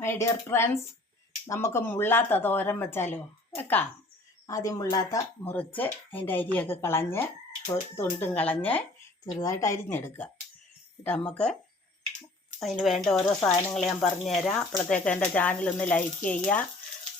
My dear friends, നമുക്ക് മുള്ളാത്ത തോരൻ വെച്ചാലോ? വെക്കാം. ആദ്യം മുള്ളാത്ത മുറിച്ച് അതിൻ്റെ അരിയൊക്കെ കളഞ്ഞ് തൊണ്ടും കളഞ്ഞ് ചെറുതായിട്ട് അരിഞ്ഞെടുക്കുക. എന്നിട്ട് നമുക്ക് അതിന് വേണ്ട ഓരോ സാധനങ്ങൾ ഞാൻ പറഞ്ഞു തരാം. അപ്പോഴത്തേക്ക് എൻ്റെ ചാനലൊന്ന് ലൈക്ക് ചെയ്യുക,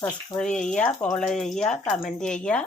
സബ്സ്ക്രൈബ് ചെയ്യുക, ഫോളോ ചെയ്യുക, കമൻറ്റ് ചെയ്യുക.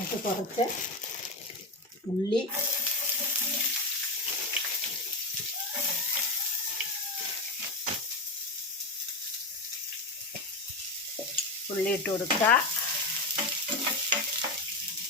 എന്നിട്ട് കുറച്ച് ഉള്ളി, ഇട്ട് കൊടുക്കുക.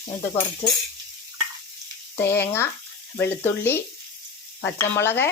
എന്നിട്ട് കുറച്ച് തേങ്ങ, വെളുത്തുള്ളി, പച്ചമുളക്,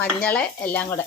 മഞ്ഞൾ എല്ലാം കൂടെ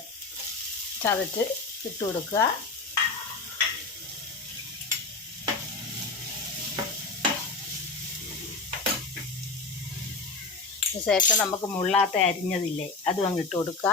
ചതച്ച് ഇട്ട് കൊടുക്കുക. ശേഷം നമുക്ക് മുള്ളാത്ത അരിഞ്ഞതില്ലേ അതും അങ്ങ് ഇട്ട് കൊടുക്കുക.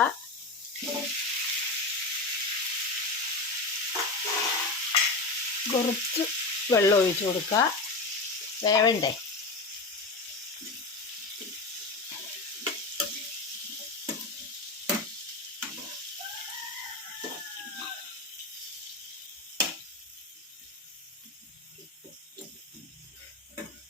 കുറച്ച് വെള്ളം ഒഴിച്ച് കൊടുക്കുക, വേവണ്ടേ.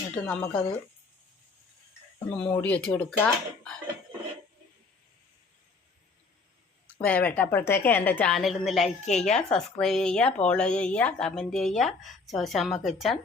എന്നിട്ട് നമുക്കത് ഒന്ന് മൂടി വെച്ച് കൊടുക്കുക, വേവട്ടെ. അപ്പോഴത്തേക്ക് എൻ്റെ ചാനലൊന്ന് ലൈക്ക് ചെയ്യുക, സബ്സ്ക്രൈബ് ചെയ്യുക, ഫോളോ ചെയ്യുക, കമൻറ്റ് ചെയ്യുക. ശോശാമ്മ കിച്ചൺ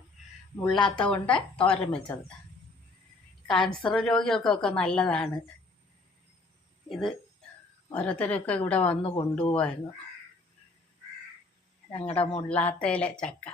മുള്ളാത്ത കൊണ്ട് തോരൻ വെച്ചത് ക്യാൻസർ രോഗികൾക്കൊക്കെ നല്ലതാണ്. ഇത് ഓരോരുത്തരൊക്കെ ഇവിടെ വന്ന് കൊണ്ടുപോകുമായിരുന്നു. ഞങ്ങളുടെ മുള്ളാത്തയിലെ ചക്ക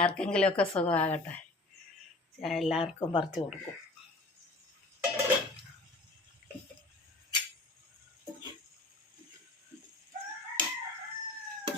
ആർക്കെങ്കിലുമൊക്കെ സുഖമാകട്ടെ, എല്ലാവർക്കും പറിച്ചു കൊടുക്കും.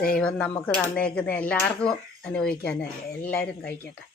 ദൈവം നമുക്ക് തന്നേക്കുന്ന എല്ലാവർക്കും അനുഭവിക്കാനല്ലേ, എല്ലാവരും കഴിക്കട്ടെ.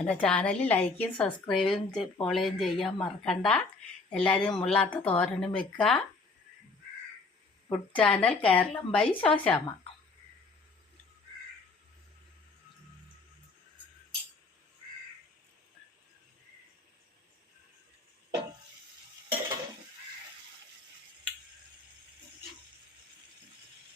എൻ്റെ ചാനൽ ലൈക്കും സബ്സ്ക്രൈബും ഫോളോയും ചെയ്യാൻ മറക്കണ്ട. എല്ലാവരും മുള്ളാത്ത തോരനും വെക്കുക. Food channel Keralam by Shoshamma.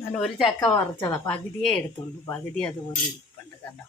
ഞാൻ ഒരു ചക്ക പറിച്ചതാ, പകുതിയേ എടുത്തുള്ളൂ, പകുതി അതുപോലെ ഇരിപ്പുണ്ട് കണ്ടോ.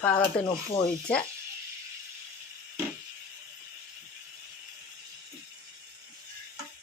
പാകത്തിന് ഉപ്പ് ഒഴിച്ച്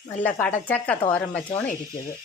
നല്ല കടച്ചക്ക തോരൻ വെച്ചോണം ഇരിക്കുന്നത്.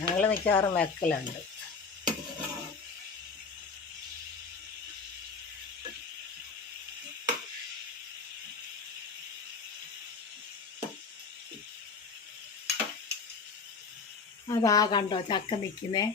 ഞങ്ങൾ മിക്കവാറും വെക്കലുണ്ട്. അതാ കണ്ടോ ചക്ക നിൽക്കുന്നേ,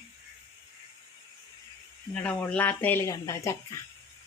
നിങ്ങളുടെ മുള്ളാത്തയിൽ കണ്ടോ ചക്ക,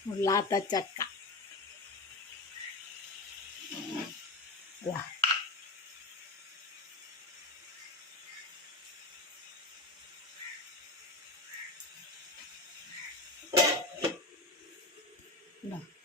മുള്ളാത്ത ചക്ക.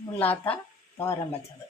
മുള്ളാത്ത തോരൻ വെച്ചത്.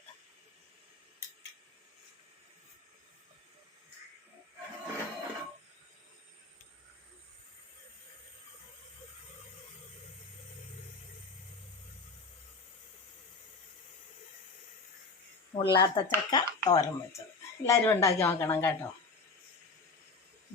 മുള്ളാത്ത ചക്ക തോരൻ വെച്ചത് എല്ലാവരും ഉണ്ടാക്കി നോക്കണം കേട്ടോ.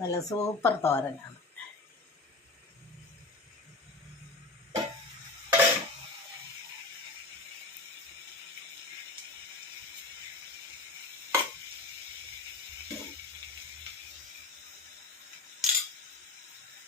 നല്ല സൂപ്പർ തോരനാണ്.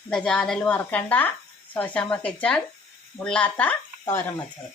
എൻ്റെ ചാനൽ മറക്കണ്ട. ശോശാമ്മ കിച്ചൺ മുള്ളാത്ത തോരൻ വെച്ചത്.